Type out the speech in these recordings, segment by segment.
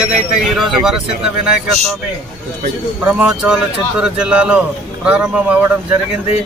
ఏదైతే ఈ రోజు వరసిద్ధ వినాయక స్వామి బ్రహ్మోత్సవాలు చిత్తూరు జిల్లాలో ప్రారంభం అవ్వడం జరిగింది.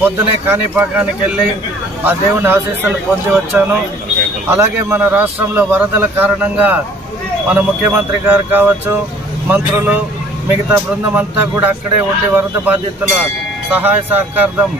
పొద్దునే కాణిపాకానికి వెళ్లి ఆ దేవుని ఆశీస్సులు పొంది వచ్చాను. అలాగే మన రాష్ట్రంలో వరదల కారణంగా మన ముఖ్యమంత్రి గారు కావచ్చు, మంత్రులు, మిగతా బృందం అంతా కూడా అక్కడే ఉండి వరద బాధితుల సహాయ సహకారం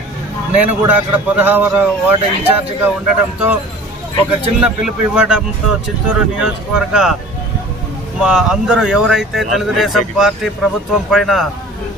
నేను కూడా అక్కడ 16వ వార్డు ఇన్ఛార్జిగా ఉండడంతో ఒక చిన్న పిలుపు ఇవ్వడంతో చిత్తూరు నియోజకవర్గ మా అందరూ ఎవరైతే తెలుగుదేశం పార్టీ ప్రభుత్వం పైన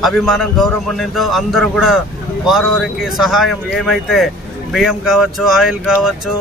అభిమానం, గౌరవం ఉండిందో అందరూ కూడా వారికి సహాయం ఏమైతే బియ్యం కావచ్చు, ఆయిల్ కావచ్చు,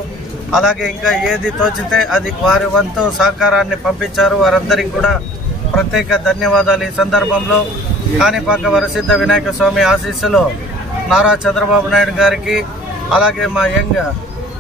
అలాగే ఇంకా ఏది తోచితే అది వారి వంతు సహకారాన్ని పంపించారు. వారందరికీ కూడా ప్రత్యేక ధన్యవాదాలు. ఈ సందర్భంలో కాణిపాక వరసిద్ధ వినాయక స్వామి ఆశీస్సులు నారా చంద్రబాబు నాయుడు గారికి, అలాగే మా యంగ్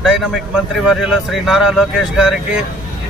డైనమిక్ మంత్రివర్యులు శ్రీ నారా లోకేష్ గారికి,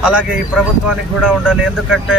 అలాగే ఈ ప్రభుత్వానికి కూడా ఉండాలి. ఎందుకంటే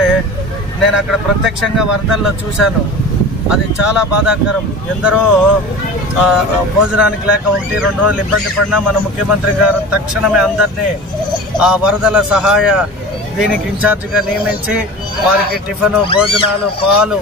నేను అక్కడ ప్రత్యక్షంగా వరదల్లో చూశాను. అది చాలా బాధాకరం. ఎందరో భోజనానికి లేక 1-2 రోజులు ఇబ్బంది పడినా మన ముఖ్యమంత్రి గారు తక్షణమే అందరినీ ఆ వరదల సహాయ దీనికి ఇన్ఛార్జిగా నియమించి వారికి టిఫిన్, భోజనాలు, పాలు,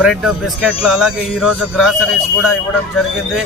బ్రెడ్, బిస్కెట్లు, అలాగే ఈరోజు గ్రాసరీస్ కూడా ఇవ్వడం జరిగింది.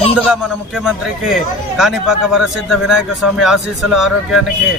ముందుగా మన ముఖ్యమంత్రికి కాణిపాక వరసిద్ధ వినాయక స్వామి ఆశీస్సులు, ఆరోగ్యానికి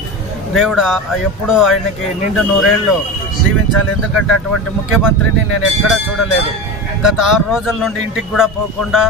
దేవుడు ఎప్పుడూ ఆయనకి నిండు 100 ఏళ్లు దీవించాలి. ఎందుకంటే అటువంటి ముఖ్యమంత్రిని నేను ఎక్కడా చూడలేదు. గత 6 రోజుల నుండి ఇంటికి కూడా పోకుండా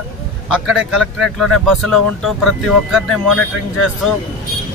అక్కడే కలెక్టరేట్లోనే బస్సులో ఉంటూ ప్రతి ఒక్కరిని మానిటరింగ్ చేస్తూ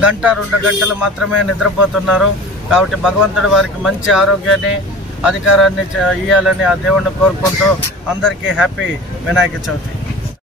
1-2 గంటలు మాత్రమే నిద్రపోతున్నారు. కాబట్టి భగవంతుడు వారికి మంచి ఆరోగ్యాన్ని, అధికారాన్ని ఇవ్వాలని ఆ దేవుణ్ణి కోరుకుంటూ అందరికీ హ్యాపీ వినాయక చవితి.